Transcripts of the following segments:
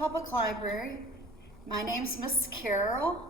Public Library. My name's Miss Carol.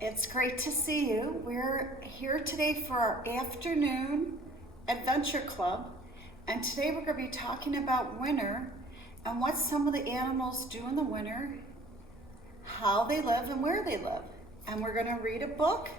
It's great to see you. We're here today for our afternoon adventure club, and today we're going to be talking about winter and what some of the animals do in the winter, how they live and where they live. And we're going to read a book,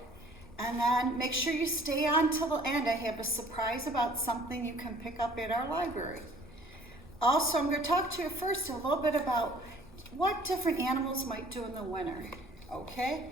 and then make sure you stay on till the end. I have a surprise about something you can pick up at our library. Also, I'm going to talk to you first a little bit about what different animals might do in the winter, okay?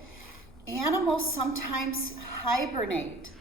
Animals sometimes hibernate,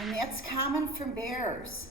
and that's common for bears.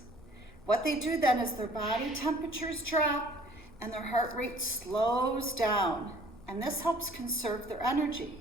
What they do then is their body temperatures drop and their heart rate slows down, and this helps conserve their energy.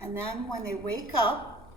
And then when they wake up,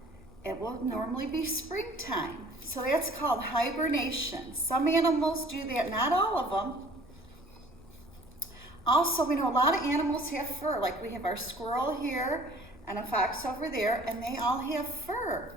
it will normally be springtime. So that's called hibernation. Some animals do that, not all of them. Also, we know a lot of animals have fur, like we have our squirrel here and a fox over there, and they all have fur.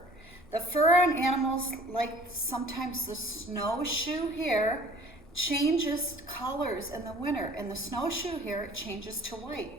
The fur on animals, like sometimes the snowshoe hair, changes colors in the winter, and the snowshoe hair, it changes to white.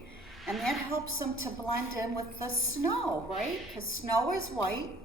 And that helps them to blend in with the snow, right? Because snow is white.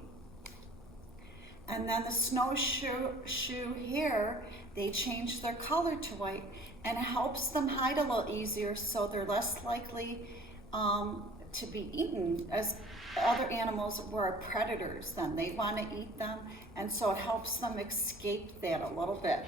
And then the snowshoe hair, they change their color to white, and it helps them hide a little easier, so they're less likely to be eaten, as other animals were predators then. They want to eat them, and so it helps them escape that a little bit.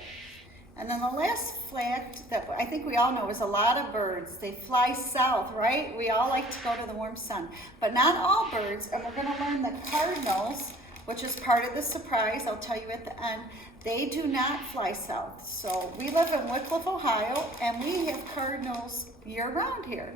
And then the last fact that I think we all know is a lot of birds, they fly south, right? We all like to go to the warm sun, but not all birds, and we're going to learn the cardinals, which is part of the surprise, I'll tell you at the end. They do not fly south. So we live in Wickliffe, Ohio, and we have cardinals year-round here.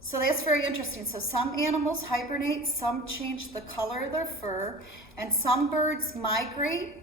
So that's very interesting. So some animals hibernate, some change the color of their fur, and some birds migrate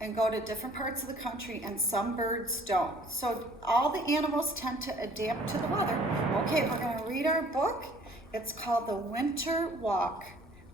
and go to different parts of the country, and some birds don't. So all the animals tend to adapt to the weather. Okay, we're going to read our book. It's called The Winter Walk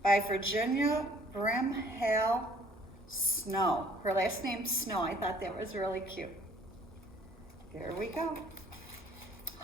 by Virginia Brimhall Snow. Her last name's Snow. I thought that was really cute. Here we go.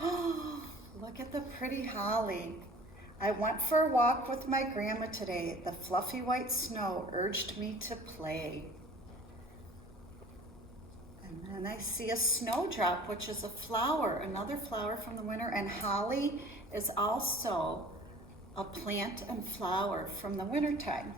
Oh, look at the pretty holly. I went for a walk with my grandma today. The fluffy white snow urged me to play. And then I see a snowdrop, which is a flower, another flower from the winter, and holly is also a plant and flower from the wintertime.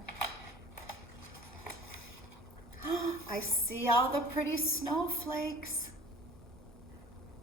I see all the pretty snowflakes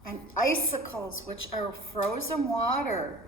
and icicles, which are frozen water.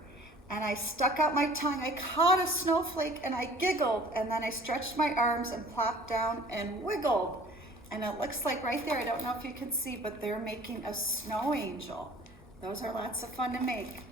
And I stuck out my tongue, I caught a snowflake and I giggled, and then I stretched my arms and plopped down and wiggled. And it looks like right there, I don't know if you can see, but they're making a snow angel. Those are lots of fun to make.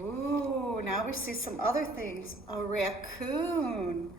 Ooh, now we see some other things. A raccoon.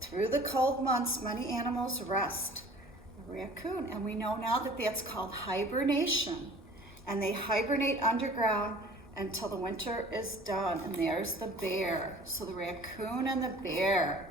Through the cold months, many animals rest. A raccoon, and we know now that that's called hibernation. And they hibernate underground until the winter is done. And there's the bear. So the raccoon and the bear.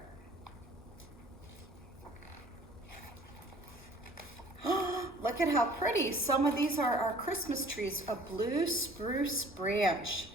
Look at how pretty. Some of these are our Christmas trees. A blue spruce branch.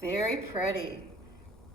Very pretty.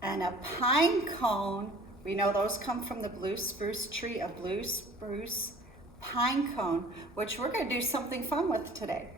And a pine cone. We know those come from the blue spruce tree, a blue spruce pine cone, which we're going to do something fun with today.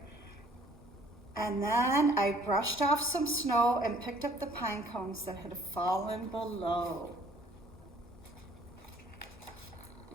And then I brushed off some snow and picked up the pine cones that had fallen below.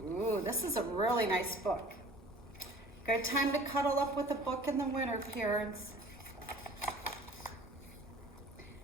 Ooh, this is a really nice book. Good time to cuddle up with a book in the winter, parents.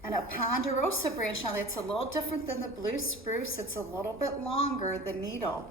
And a ponderosa branch, now that's a little different than the blue spruce. It's a little bit longer, the needle.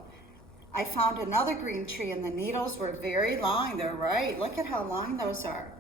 I found another green tree and the needles were very long. They're right, look at how long those are.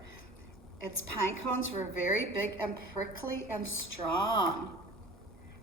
Its pine cones were very big and prickly and strong.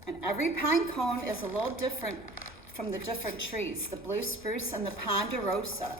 And every pine cone is a little different from the different trees, the blue spruce and the ponderosa.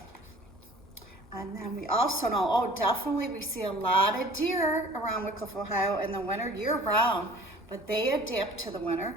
And then we also know, oh, definitely we see a lot of deer around Wickliffe, Ohio in the winter, year round, but they adapt to the winter.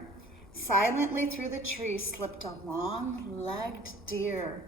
Silently through the trees slipped a long-legged deer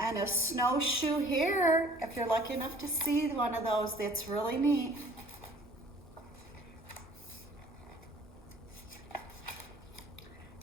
and a snowshoe hare. If you're lucky enough to see one of those, that's really neat.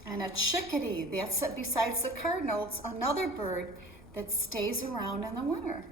And a chickadee, that's besides the cardinals, another bird that stays around in the winter.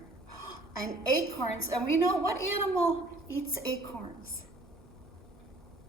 And acorns, and we know what animal eats acorns?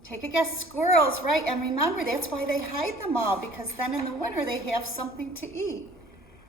Take a guess, squirrels, right? And remember, that's why they hide them all, because then in the winter they have something to eat.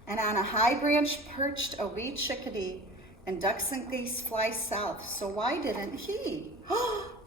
And on a high branch perched a wee chickadee, and ducks and geese fly south. So why didn't he?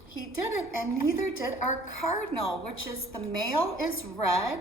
He didn't, and neither did our cardinal, which is the male is red.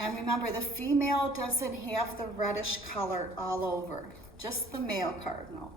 And remember, the female doesn't have the reddish color all over, just the male cardinal.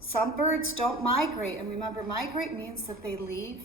Some birds don't migrate, and remember, migrate means that they leave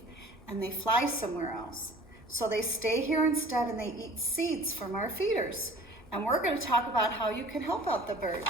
and they fly somewhere else. So they stay here instead and they eat seeds from our feeders. And we're going to talk about how you can help out the birds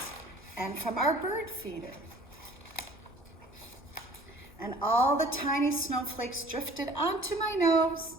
and from our bird feeder. And all the tiny snowflakes drifted onto my nose,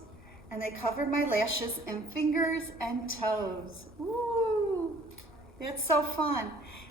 and they covered my lashes and fingers and toes. Woo! That's so fun.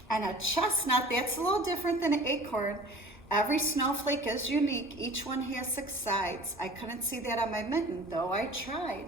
And a chestnut, that's a little different than an acorn. Every snowflake is unique. Each one has 6 sides. I couldn't see that on my mitten, though I tried.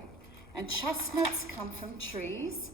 And chestnuts come from trees.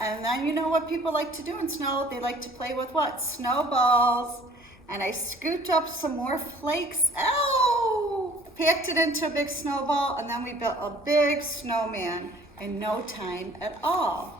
And then you know what people like to do in snow? They like to play with what? Snowballs. And I scooped up some more flakes. Oh! Packed it into a big snowball, and then we built a big snowman in no time at all.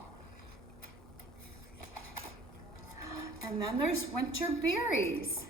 And then there's winter berries.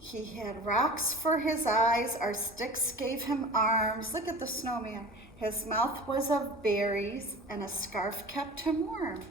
He had rocks for his eyes. Our sticks gave him arms. Look at the snowman. His mouth was of berries, and a scarf kept him warm.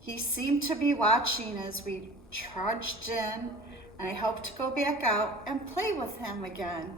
He seemed to be watching as we trudged in, and I hoped to go back out and play with him again.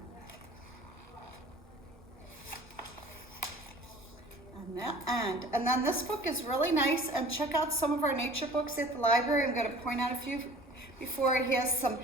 And that end. And then this book is really nice, and check out some of our nature books at the library. I'm going to point out a few before. It has some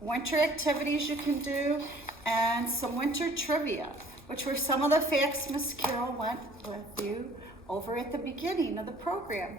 winter activities you can do and some winter trivia, which were some of the facts Miss Carol went with you over at the beginning of the program.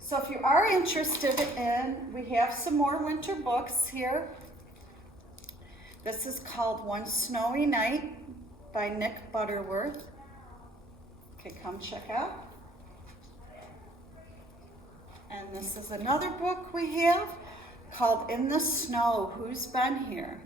So if you are interested in, we have some more winter books here. This is called One Snowy Night by Nick Butterworth. Okay, come check out. And this is another book we have called In the Snow, Who's Been Here?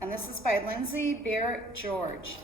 And this is by Lindsay Barrett George.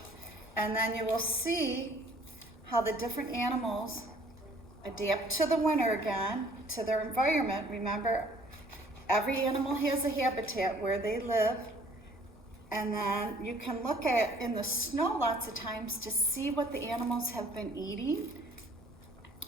And then you will see how the different animals adapt to the winter again, to their environment. Remember, every animal has a habitat where they live. And then you can look at in the snow lots of times to see what the animals have been eating.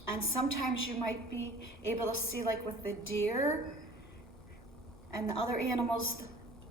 And sometimes you might be able to see, like with the deer and the other animals,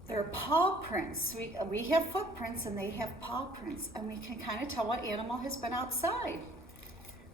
their paw prints. We have footprints and they have paw prints, and we can kind of tell what animal has been outside.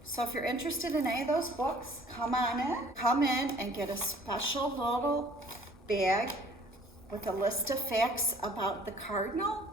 So if you're interested in any of those books, come in and get a special little bag with a list of facts about the cardinal,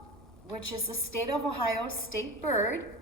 which is the state of Ohio state bird.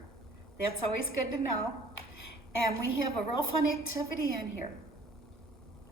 That's always good to know. And we have a real fun activity in here.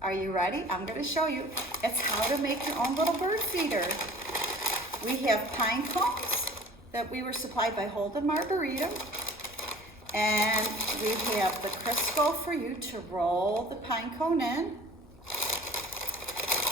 Are you ready? I'm going to show you. It's how to make your own little bird feeder. We have pine cones that we were supplied by Holden Margarita. And we have the Crisco for you to roll the pine cone in.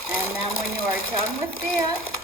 And then when you are done with that,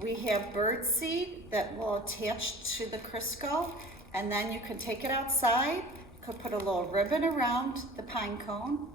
we have bird seed that will attach to the Crisco. And then you can take it outside. You could put a little ribbon around the pine cone.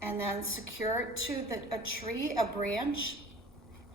And then secure it to a tree, a branch.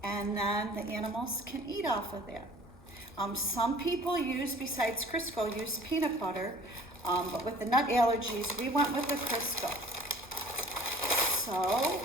And then the animals can eat off of that. Some people use, besides Crisco, use peanut butter, but with the nut allergies, we went with the Crisco. So,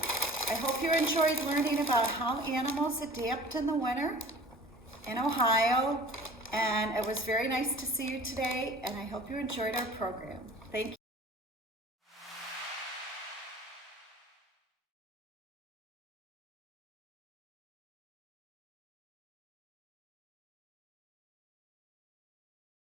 I hope you enjoyed learning about how animals adapt in the winter in Ohio, and it was very nice to see you today, and I hope you enjoyed our program.